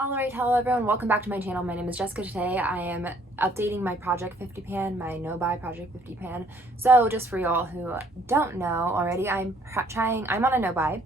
Alright, hello everyone, welcome back to my channel. My name is Jessica. Today I am updating my Project 50 pan, my no buy Project 50 pan. So just for y'all who don't know already, I'm on a no buy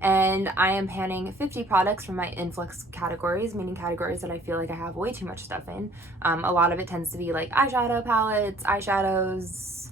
and I am panning 50 products from my influx categories, meaning categories that I feel like I have way too much stuff in. A lot of it tends to be like eyeshadow palettes, eyeshadows,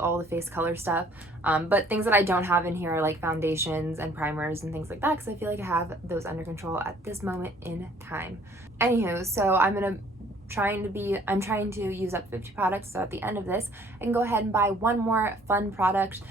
all the face color stuff, but things that I don't have in here are like foundations and primers and things like that, because I feel like I have those under control at this moment in time. Anywho, so I'm trying to use up 50 products, so at the end of this I can go ahead and buy one more fun product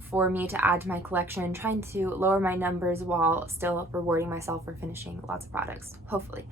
for me to add to my collection, trying to lower my numbers while still rewarding myself for finishing lots of products, hopefully.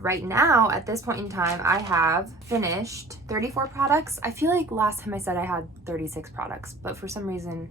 Right now, at this point in time, I have finished 34 products. I feel like last time I said I had 36 products, but for some reason,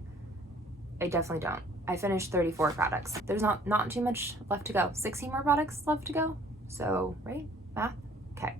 I definitely don't. I finished 34 products. There's not too much left to go. 16 more products left to go. So, right? Math? Okay.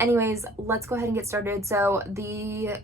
Anyways, let's go ahead and get started. So the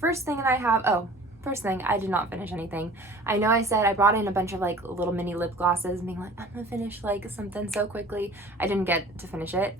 first thing I did not finish anything. I know I said I brought in a bunch of like little mini lip glosses being like, I'm gonna finish like something so quickly. I didn't get to finish it.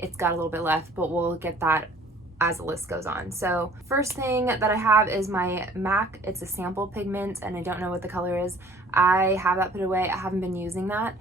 It's got a little bit left, but we'll get that as the list goes on. So first thing that I have is my MAC. It's a sample pigment and I don't know what the color is. I have that put away. I haven't been using that.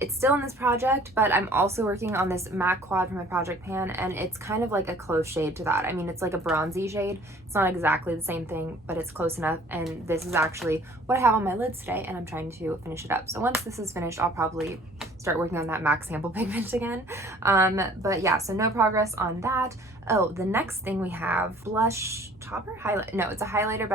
It's still in this project, but I'm also working on this MAC quad for my project pan, and it's kind of like a close shade to that. I mean, it's like a bronzy shade. It's not exactly the same thing, but it's close enough, and this is actually what I have on my lids today, and I'm trying to finish it up. So once this is finished, I'll probably start working on that MAC sample pigment again. But yeah, so no progress on that. Oh, the next thing we have blush topper highlight. No, it's a highlighter, but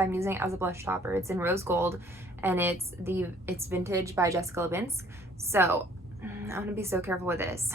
I'm using it as a blush topper. It's in rose gold, and it's vintage by Jessica Lebinsk. So I'm gonna be so careful with this.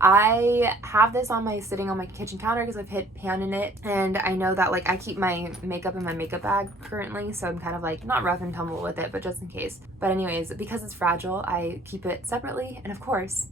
I have this sitting on my kitchen counter because I've hit pan in it, and I know that like I keep my makeup in my makeup bag currently, so I'm kind of like not rough and tumble with it, but just in case. But anyways, because it's fragile, I keep it separately, and of course,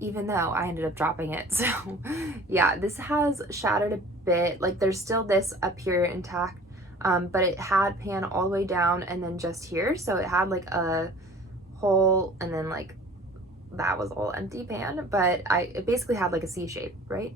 even though I ended up dropping it. So yeah, this has shattered a bit. Like there's still this up here intact, but it had pan all the way down and then just here. So it had like a hole, and then like that was all empty pan, but it basically had like a C shape, right?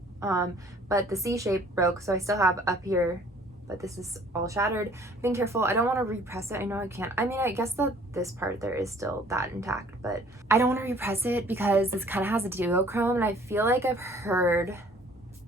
But the C shape broke, so I still have up here, but this is all shattered. Being careful, I don't want to repress it. I know I can't. I mean, I guess that this part there is still that intact, but I don't want to repress it because this kind of has a duochrome, and I feel like I've heard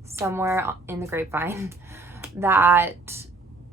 somewhere in the grapevine that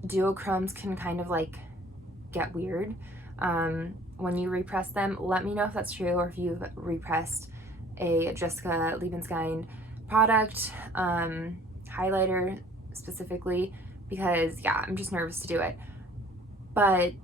duochromes can kind of like get weird when you repress them. Let me know if that's true, or if you've repressed a Jessica Lebinsk product, highlighter specifically, because yeah, I'm just nervous to do it. But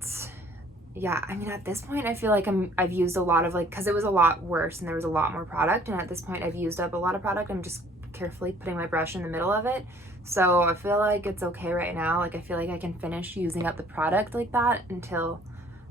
yeah, I mean, at this point I feel like I've used a lot of like, because it was a lot worse and there was a lot more product, and at this point I've used up a lot of product. I'm just carefully putting my brush in the middle of it, so I feel like it's okay right now. Like I feel like I can finish using up the product like that until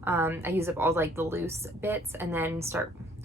I use up all like the loose bits, and then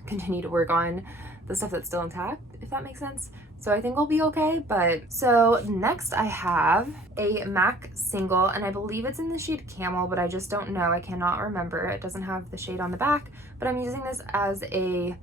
continue to work on the stuff that's still intact, if that makes sense. So I think we'll be okay. But so next I have a MAC single, and I believe it's in the shade Camel, but I just don't know. I cannot remember. It doesn't have the shade on the back, but I'm using this as a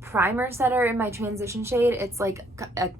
primer setter in my transition shade. It's like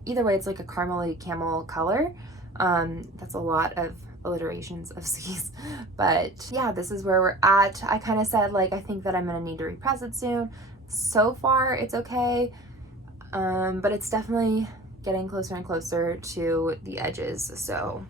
either way, it's like a caramely camel color. That's a lot of alliterations of C's, but yeah, this is where we're at. I kind of said like I think that I'm gonna need to repress it soon. So far it's okay, but it's definitely getting closer and closer to the edges, so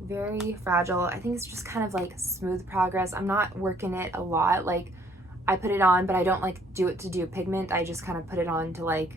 very fragile. I think it's just kind of like smooth progress. I'm not working it a lot. Like I put it on, but I don't like do it to do pigment. I just kind of put it on to like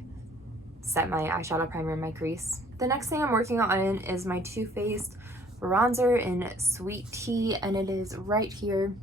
set my eyeshadow primer in my crease. The next thing I'm working on is my Too Faced bronzer in Sweet Tea, and it is right here.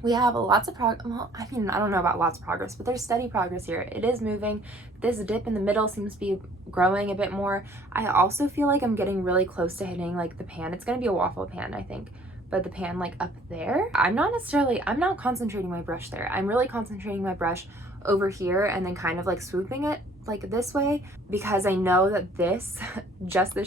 We have lots of progress. Well, I mean, I don't know about lots of progress, but there's steady progress here. It is moving. This dip in the middle seems to be growing a bit more. I also feel like I'm getting really close to hitting like the pan. It's gonna be a waffle pan, I think, but the pan like up there. I'm not concentrating my brush there. I'm really concentrating my brush over here, and then kind of like swooping it like this way, because I know that this, just this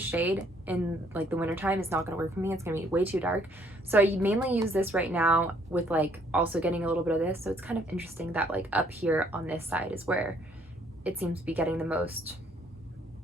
shade in like the wintertime is not gonna work for me. It's gonna be way too dark. So I mainly use this right now with like also getting a little bit of this. So it's kind of interesting that like up here on this side is where it seems to be getting the most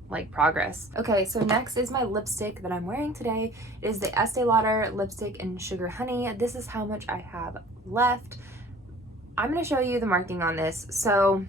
like progress. Okay, so next is my lipstick that I'm wearing today. It is the Estee Lauder lipstick in Sugar Honey. This is how much I have left. I'm gonna show you the marking on this. So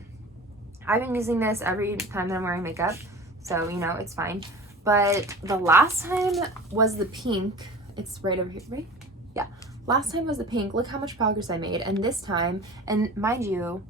I've been using this every time that I'm wearing makeup, so you know it's fine. But the last time was the pink. It's right over here, right? Yeah. Last time was the pink. Look how much progress I made. And this time, and mind you,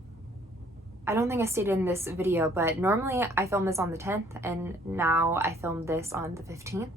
I don't think I stated in this video, but normally I film this on the 10th, and now I filmed this on the 15th.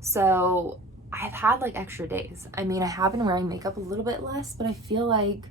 So I've had like extra days. I mean, I have been wearing makeup a little bit less, but I feel like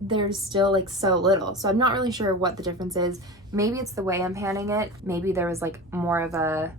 there's still like so little. So I'm not really sure what the difference is. Maybe it's the way I'm panning it. Maybe there was like more of a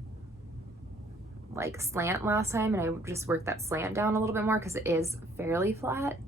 like slant last time, and I just worked that slant down a little bit more because it is fairly flat,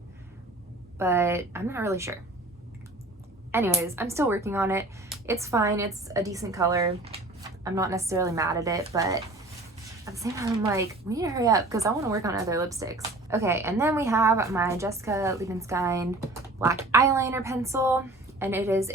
but I'm not really sure. Anyways, I'm still working on it. It's fine. It's a decent color. I'm not necessarily mad at it, but at the same time, I'm like, we need to hurry up because I want to work on other lipsticks. Okay, and then we have my Jessica Liebenstein black eyeliner pencil, and it is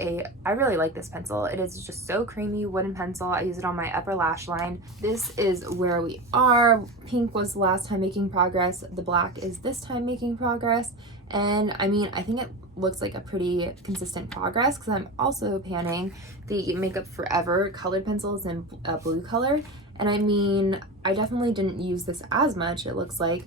I really like this pencil. It is just so creamy wooden pencil. I use it on my upper lash line. This is where we are. Pink was the last time making progress. The black is this time making progress. And I mean, I think it looks like a pretty consistent progress because I'm also panning the Makeup Forever colored pencils in a blue color. And I mean, I definitely didn't use this as much, it looks like.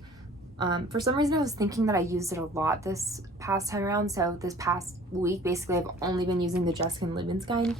For some reason I was thinking that I used it a lot this past time around, so this past week basically I've only been using the Jessica Liebenstein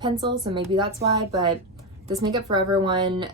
pencil, so maybe that's why. But this Makeup Forever one,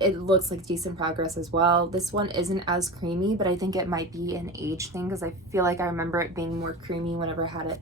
it looks like decent progress as well. This one isn't as creamy, but I think it might be an age thing because I feel like I remember it being more creamy whenever I had it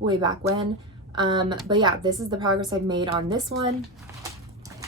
way back when. But yeah, this is the progress I've made on this one,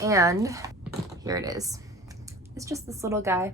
and here it is. It's just this little guy.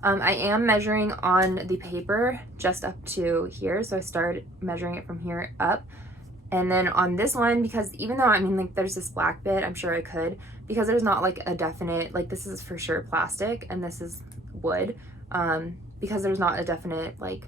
I am measuring on the paper just up to here, so I started measuring it from here up. And then on this one, because even though, I mean, like there's this black bit, I'm sure I could, because there's not like a definite, like this is for sure plastic and this is wood, because there's not a definite, like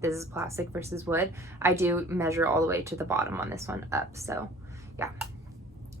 this is plastic versus wood, I do measure all the way to the bottom on this one up, so yeah.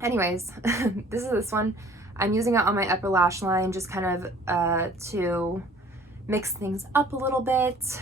Anyways, this one. I'm using it on my upper lash line just kind of to mix things up a little bit.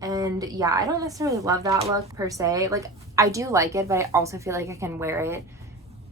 And yeah, I don't necessarily love that look per se. Like, I do like it, but I also feel like I can wear it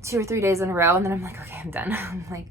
2 or 3 days in a row and then I'm like, okay, I'm done. I'm like,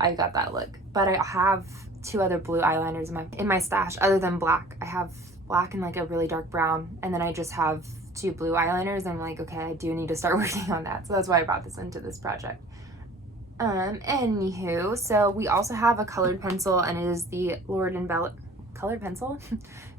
I got that look. But I have 2 other blue eyeliners in my stash other than black. I have black and like a really dark brown, and then I just have 2 blue eyeliners. I'm like, okay, I do need to start working on that. So that's why I brought this into this project. Anywho, so we also have a colored pencil, and it is the Lord and Bell colored pencil?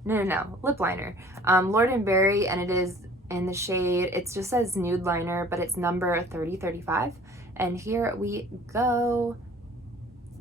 no, lip liner. Lord & Berry, and it is in the shade, it just says nude liner, but it's number 3035. And here we go.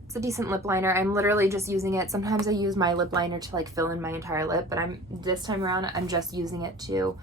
It's a decent lip liner. I'm literally just using it. Sometimes I use my lip liner to like fill in my entire lip, but this time around, I'm just using it to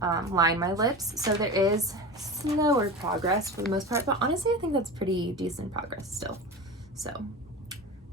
line my lips. So there is slower progress for the most part, but honestly I think that's pretty decent progress still. So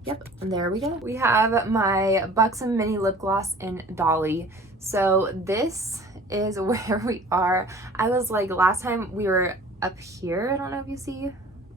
yep, and there we go. We have my Buxom mini lip gloss in Dolly. So this is where we are. I was like, last time we were up here, I don't know if you see,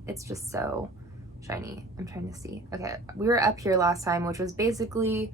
it's just so shiny. I'm trying to see. Okay, we were up here last time, which was basically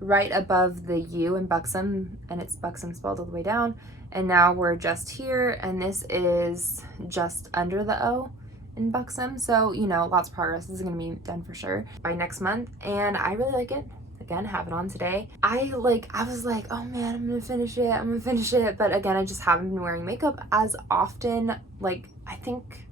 right above the U in Buxom, and it's Buxom spelled all the way down. And now we're just here, and this is just under the O in Buxom. So, you know, lots of progress. This is gonna be done for sure by next month, and I really like it. Again, have it on today. I was like, oh man, I'm gonna finish it. But again, I just haven't been wearing makeup as often. Like, I think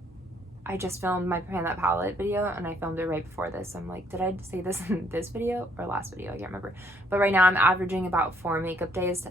I just filmed my Pan That Palette video, and I filmed it right before this. I'm like, did I say this in this video or last video? I can't remember. But right now I'm averaging about 4 makeup days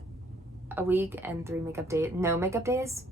a week and 3 no makeup days.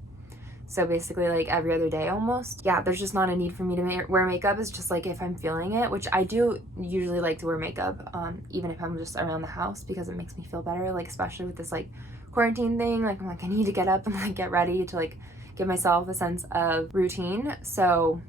So basically like every other day almost. Yeah, there's just not a need for me to wear makeup. It's just like if I'm feeling it, which I do usually like to wear makeup, even if I'm just around the house, because it makes me feel better. Like, especially with this like quarantine thing, like I'm like, I need to get up and like get ready to like give myself a sense of routine. So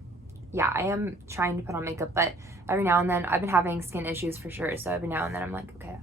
yeah, I am trying to put on makeup, but every now and then I've been having skin issues for sure. So every now and then I'm like, okay,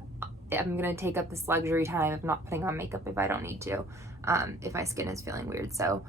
I'm gonna take up this luxury time of not putting on makeup if I don't need to, if my skin is feeling weird. So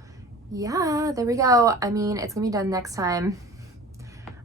yeah, there we go. I mean, it's gonna be done next time.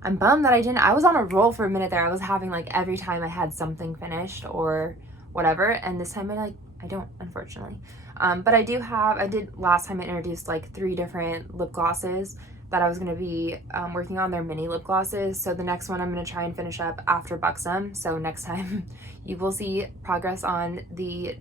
I'm bummed that I was on a roll for a minute there. I was having like every time I had something finished or whatever, and this time I don't, unfortunately. But I did last time I introduced like 3 different lip glosses that I was gonna be working on. Their mini lip glosses. So the next one I'm gonna try and finish up after Buxom. So next time you will see progress on the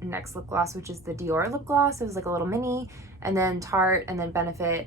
next lip gloss, which is the Dior lip gloss. It was like a little mini, and then Tarte, and then Benefit,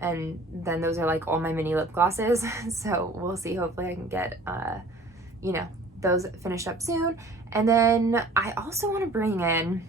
and then those are like all my mini lip glosses. So we'll see. Hopefully I can get you know, those finished up soon. And then I also want to bring in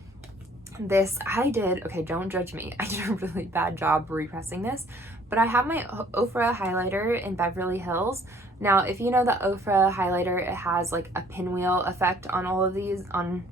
this. Okay, don't judge me, I did a really bad job repressing this, but I have my Ofra highlighter in Beverly Hills. Now, if you know the Ofra highlighter, it has like a pinwheel effect on all of these, on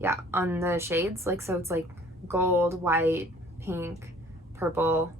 the shades. Like, so it's like gold, white, pink, purple.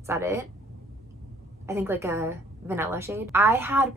Is that it? I think like a vanilla shade. I had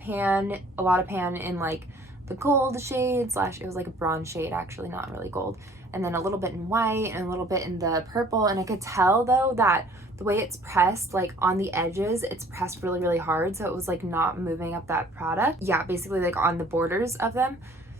a lot of pan in like the gold shade / it was like a bronze shade, actually, not really gold, and then a little bit in white and a little bit in the purple. And I could tell though that the way it's pressed, like on the edges, it's pressed really, really hard, so it was like not moving up that product. Yeah, basically like on the borders of them.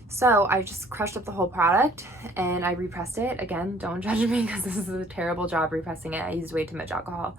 So I just crushed up the whole product and I repressed it. Again, don't judge me because this is a terrible job repressing it. I used way too much alcohol.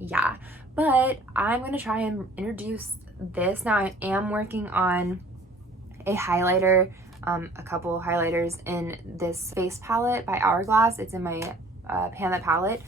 Yeah, but I'm gonna try and introduce this. Now I am working on a highlighter, a couple highlighters in this face palette by Hourglass. It's in my Pan That palette.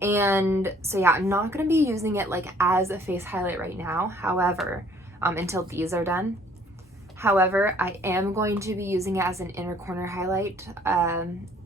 And so yeah, I'm not gonna be using it like as a face highlight right now, however, until these are done. However, I am going to be using it as an inner corner highlight,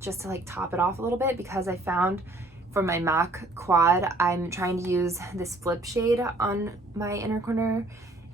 just to like top it off a little bit, because I found for my MAC quad, I'm trying to use this flip shade on my inner corner,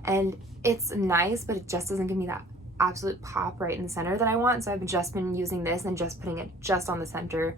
and it's nice, but it just doesn't give me that absolute pop right in the center that I want. So I've just been using this and just putting it just on the center,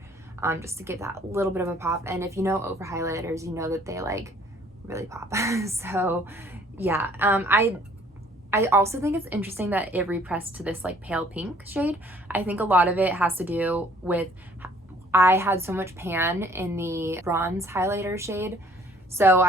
just to give that little bit of a pop. And if you know Ofra highlighters, you know that they like really pop. So yeah, I also think it's interesting that it repressed to this like pale pink shade. I think a lot of it has to do with I had so much pan in the bronze highlighter shade, so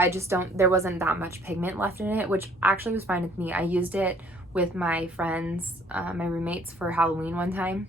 there wasn't that much pigment left in it, which actually was fine with me. I used it with my friends, my roommates, for Halloween one time,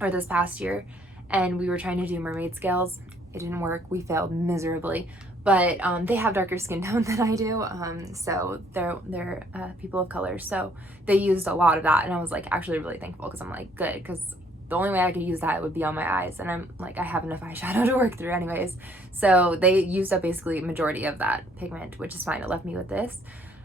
or this past year, and we were trying to do mermaid scales. It didn't work. We failed miserably, but they have darker skin tone than I do, so they're people of color, so they used a lot of that, and I was like actually really thankful, because I'm like, good, because the only way I could use that would be on my eyes, and I'm like, I have enough eyeshadow to work through anyways. So they used up basically majority of that pigment, which is fine. It left me with this.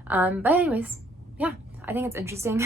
But anyways, yeah, I think it's interesting.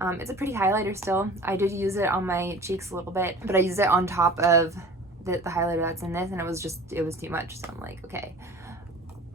It's a pretty highlighter still. I did use it on my cheeks a little bit, but I used it on top of the highlighter that's in this, and it was too much. So I'm like, okay,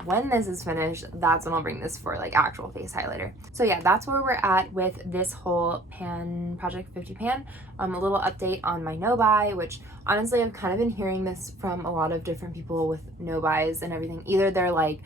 when this is finished, that's when I'll bring this for like actual face highlighter. So yeah, that's where we're at with this whole pan project 50 pan. A little update on my no buy, which honestly I've kind of been hearing this from a lot of different people with no buys and everything. Either they're like,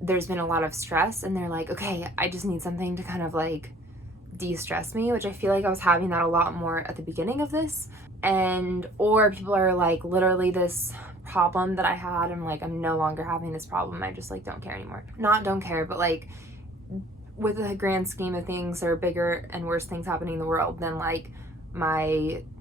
there's been a lot of stress and they're like, okay, I just need something to kind of like de-stress me, which I feel like I was having that a lot more at the beginning of this. Or people are like, literally this problem that I had, I'm no longer having this problem. I just like don't care anymore. Not don't care, but like with the grand scheme of things, there are bigger and worse things happening in the world than like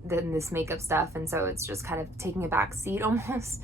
this makeup stuff, and so it's just kind of taking a back seat almost,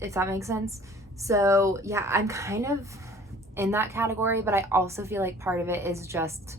if that makes sense. So yeah, I'm kind of in that category, but I also feel like part of it is just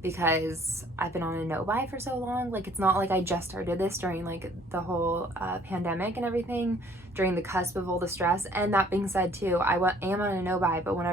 because I've been on a no buy for so long. Like, it's not like I just started this during like the whole pandemic and everything, during the cusp of all the stress. And that being said too, I am on a no buy, but when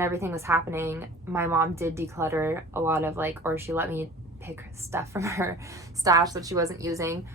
everything was happening, my mom did declutter a lot of or she let me pick stuff from her stash that she wasn't using.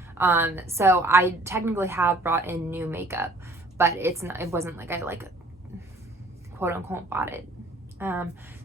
So I technically have brought in new makeup, but it wasn't like I quote unquote bought it.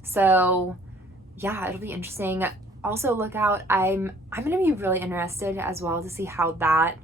So yeah, it'll be interesting. also look out, I'm gonna be really interested as well to see how that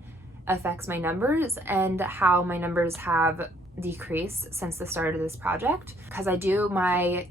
affects my numbers and how my numbers have decreased since the start of this project, because I do my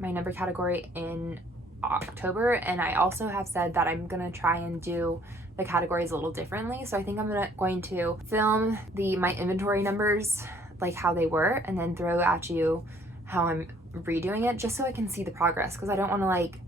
number category in October, and I also have said that I'm gonna try and do the categories a little differently. So I think I'm going to film my inventory numbers like how they were, and then throw at you how I'm redoing it, just so I can see the progress, because I don't want to like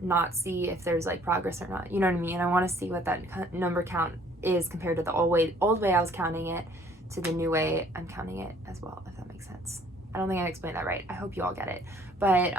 not see if there's like progress or not, you know what I mean? I want to see what that number count is compared to the old way I was counting it to the new way I'm counting it as well, if that makes sense. I don't think I explained that right. I hope you all get it. But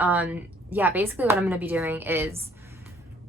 yeah, basically what I'm going to be doing is,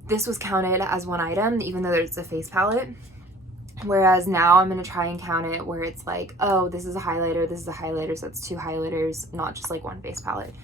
this was counted as one item even though there's a face palette, whereas now I'm going to try and count it where it's like, oh, this is a highlighter, so it's 2 highlighters, not just like one face palette.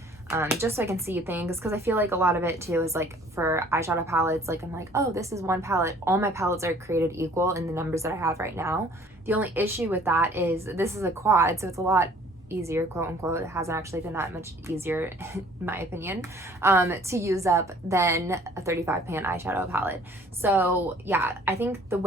Just so I can see things, because I feel like a lot of it too is like for eyeshadow palettes, like I'm like, oh, this is one palette. All my palettes are created equal in the numbers that I have right now. The only issue with that is this is a quad, so it's a lot easier, quote unquote. It hasn't actually been that much easier in my opinion, to use up than a 35 pan eyeshadow palette. So yeah, I think the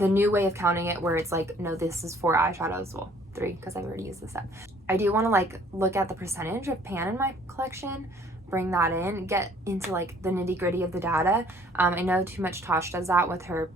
new way of counting it, where it's like, no, this is 4 eyeshadows, well 3 because I've already used this up. I do want to like look at the percentage of pan in my collection, bring that in, get into like the nitty gritty of the data. I know Too Much Tosh does that with her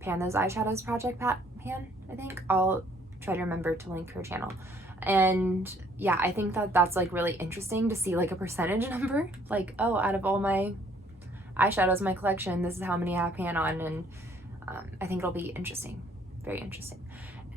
Pan Those Eyeshadows project pan, I think. I'll try to remember to link her channel. And yeah, I think that that's like really interesting to see like a percentage number, like, oh, out of all my eyeshadows in my collection, this is how many I have pan on, and I think it'll be interesting, very interesting.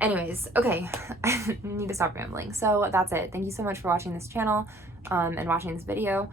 Anyways, okay, I need to stop rambling. So that's it. Thank you so much for watching this channel and watching this video,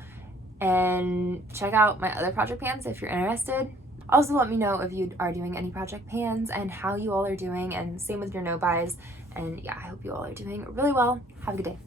and check out my other project pans if you're interested. Also, let me know if you are doing any project pans and how you all are doing, and same with your no buys. And yeah, I hope you all are doing really well. Have a good day.